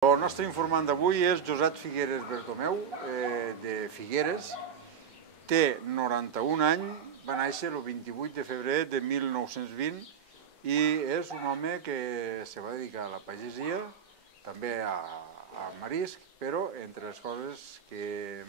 El nostre informant d'avui és Josep Figueres Bertomeu, de Figueres. Té 91 anys, va néixer el 28 de febrer de 1920 i és un home que se va dedicar a la pagesia, també a marisc, però entre les coses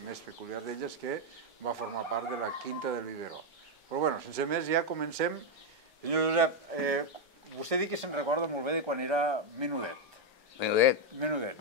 més peculiars d'elles que va formar part de la Quinta del Biberó. Però bueno, sense més ja comencem. Senyor Josep, vostè diu que se'n recorda molt bé de quan era menudet. Menudet. Menudet.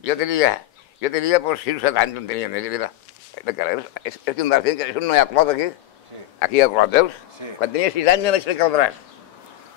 Yo tenía por 6 o 7 anys, no tenia més, mira. És que un barcent, que això no hi ha clot aquí. Aquí hi ha clot, veus? Quan tenia 6 anys me vaig ficar al braç.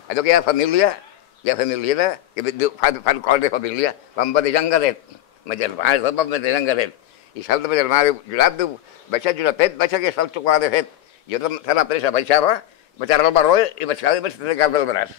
Allò que hi ha família, que fan coses de família, van batejar en Gadet. Ma germana, tot van batejar en Gadet. I salta ma germana, diu, Josep, diu, baixa Josepet, baixa que està el xocolata fet. Jo tan a pressa baixava, vaig arreglar el barró i vaig trencar el braç.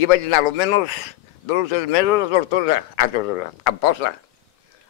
I vaig anar almenys 2 o 3 mesos a Tortosa, a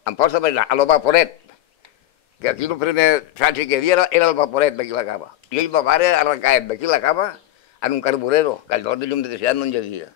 Amposta vaig anar, a lo Vaporet, que aquí el primer trànsit que hi havia era el Vaporet d'aquí la cava. I ell va pare arrencàvem d'aquí la cava en un carburero, que llavors de llum d'electricitat no hi havia.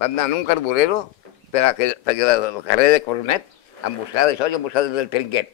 Vam anar en un carburero perquè el carrer de Cosmet, en buscar d'això i en buscar del Trinquet,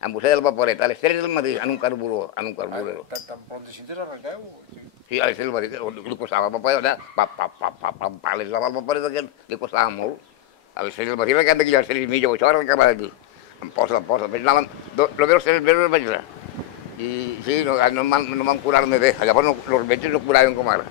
en buscar del Vaporet, a les 3 del matí, en un carburero. Tan pront de cintes arrenqueu? Sí, a les 3 del matí, li costava, va poder anar, les de Vaporet li costava molt. A les 6 del matí arrencàvem d'aquí, a les 3 i mitja o això arrencava d'aquí. Em posa. Vaig anar, els 3 mesos vaig anar. I sí, no vam curar-me bé. Llavors els metges no curaven com ara.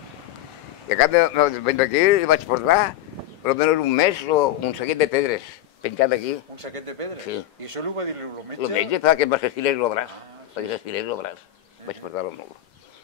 I a cap de venir d'aquí vaig portar almenys un mes o un saquet de pedres penjat aquí. Un saquet de pedres? Sí. I això ho va dir el metge? El metge perquè em s'estirés el braç. Perquè s'estirés el braç. Vaig portar-ho molt.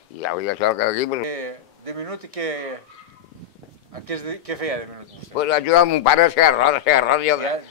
I això cada aquí... De minut, què feia de minut vostè? Pues ajudava mon pare a segar arròs,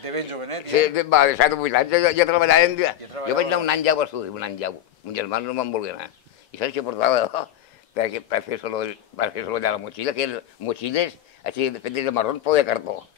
De ben jovenet? Sí, de 7 o 8 anys ja treballava. Jo vaig anar un any ja a estudi, un any ja. Un germà no me'n volia anar. I saps què portava? Per fer solo allà la motxilla, que eren motxilles així fetes de marrons, però de cartó.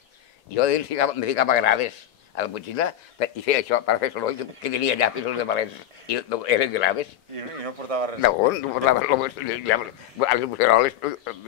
Jo dins me ficava grades a la motxilla i feia això, per fer solo, que tenia llapis de valents. I eren grades. I no portava res? No portava res. A les busseroles,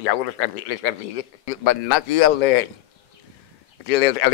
ja les cartilles. Van anar aquí al de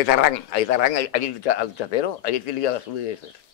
Tarrang, al Chapero, allà tenia l'estudi d'aquestes.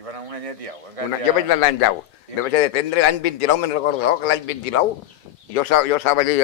I va anar un anyet jau? Jo vaig anar l'any jau. Me vaig defendre l'any 29, me'n recordo, que l'any 29 jo estava allà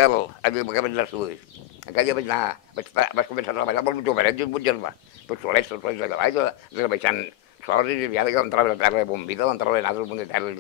que vaig anar a estudis. Encara ja vaig anar, vaig començar a treballar amb un jovenet i un germà. Tots solets de cavall, baixant sols i viada que entrava a la terra de Bombita, entrava a un munt de terra.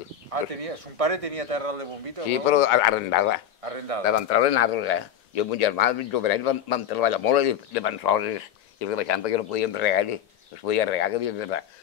Son pare tenia terra de Bombita? Sí, però arrendada. Arrendada? Vam treure nosaltres, Jo i un germà, un jovenet, vam treballar molt de pensols i rebaixant perquè no podíem regar-hi. No es podia regar, que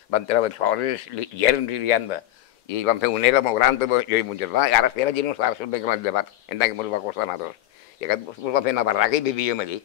vam treure pensols, llerms i vianda. I vam fer una era molt gran, jo i un germà, i ara era allí no estava sempre que l'hem llevat, en tant que ens va costar a nosaltres. I aquest ens va fer una barraca i vivíem allí.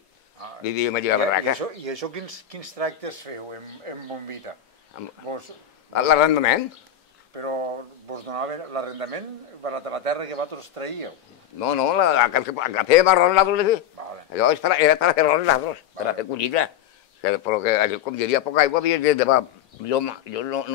Vivíem allí a la barraca. I això quins tractes feu en Bombita? L'arrendament? Però vos donaven l'arrendament per la terra que vosaltres traíeu? No, el cafè de arròs nosaltres, allò era per fer arròs nosaltres, per fer collita. Però que com hi havia poca aigua, havies de llevar. Jo no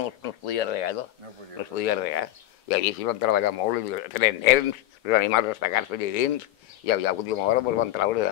es podia regar, no es podia regar. I allí sí vam treballar molt, tenen nens, els animals destacats allà dins, i a l'última hora vam treure.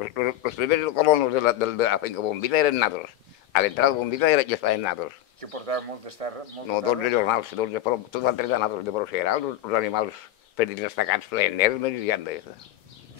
Els primers colonos de la finca Bombita eren nosaltres. A l'entrada de Bombita ja estaven nosaltres. Que portaven moltes terres? No, 12 jornals, però tots van tres de nosaltres, de Brossera, els animals petits destacats, tenen nens, i vianda. O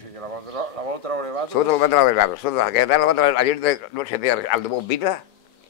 sigui que la vau treure vosaltres? Tot el van treure nosaltres, aquesta terra la van treure, allí no se feia res. Al de Bombita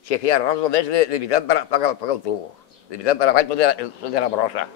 se feia arròs només de veritat per pagar el tubo. De veritat per avall tot de la brossa.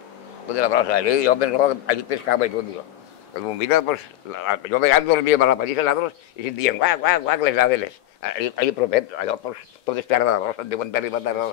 Tot de la brossa. Jo pensava que allí pescava i tot, jo. El Bombita, jo a vegades dormia per la pallissa nosaltres i sentien guac, guac, guac, les àdeles. Allí propet, allò tot és terra de brossa, en diuen terra i terra.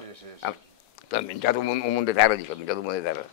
Hem menjat un munt de terra allí, hem menjat un munt de terra.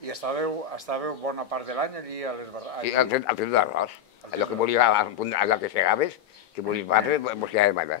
I estàveu bona part de l'any allí a les barraques? Sí, al temps d'arròs. Allò que volia, allò que segaves, que volies batre, mos quedàvem allà.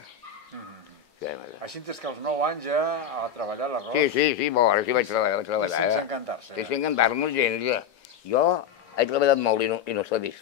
Així és que als 9 anys ja a treballar l'arròs? Sí, ara sí vaig treballar. Sense encantar-se? Sense encantar-nos gens, ja. Jo he treballat molt i no s'ha vist.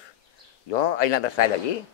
Jo he anat a estar aquí,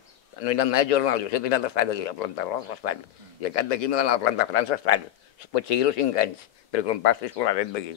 no he anat mai a jornal, jo sempre he anat a estar aquí, a plantar arròs, a estall. I al cap d'aquí m'he d'anar a plantar França, a estall. Pot seguir-ho 5 anys, perquè em passi escolaret d'aquí.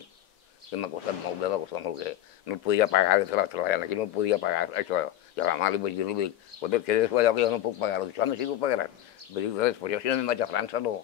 Que m'ha costat molt bé, que no podia pagar, treballant aquí no podia pagar això. I a la mà li vaig dir, escolta, que és allò que jo no puc pagar, això no sí que ho pagaràs. Vaig dir, després jo si no me'n vaig a França no,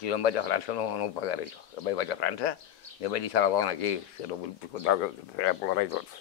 si no em vaig a França no ho pagaré jo. Vaig a França i vaig deixar la dona aquí, que no vull contar que feia plorar i tot.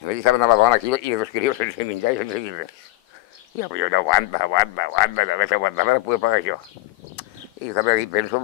I vaig deixar la dona aquí i els crios sense menjar i sense dir res. I jo aguanta, de més aguantar per poder pagar això. I també aquí penso,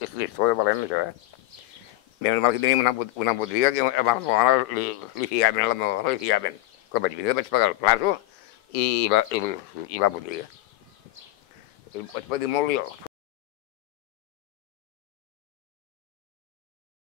és l'història de valent això, Menys mal que tenim una botiga que a la meva dona li fiaven, a la meva dona li fiaven. Quan vaig venir vaig pagar el plaço i la botiga. Vaig patir molt jo.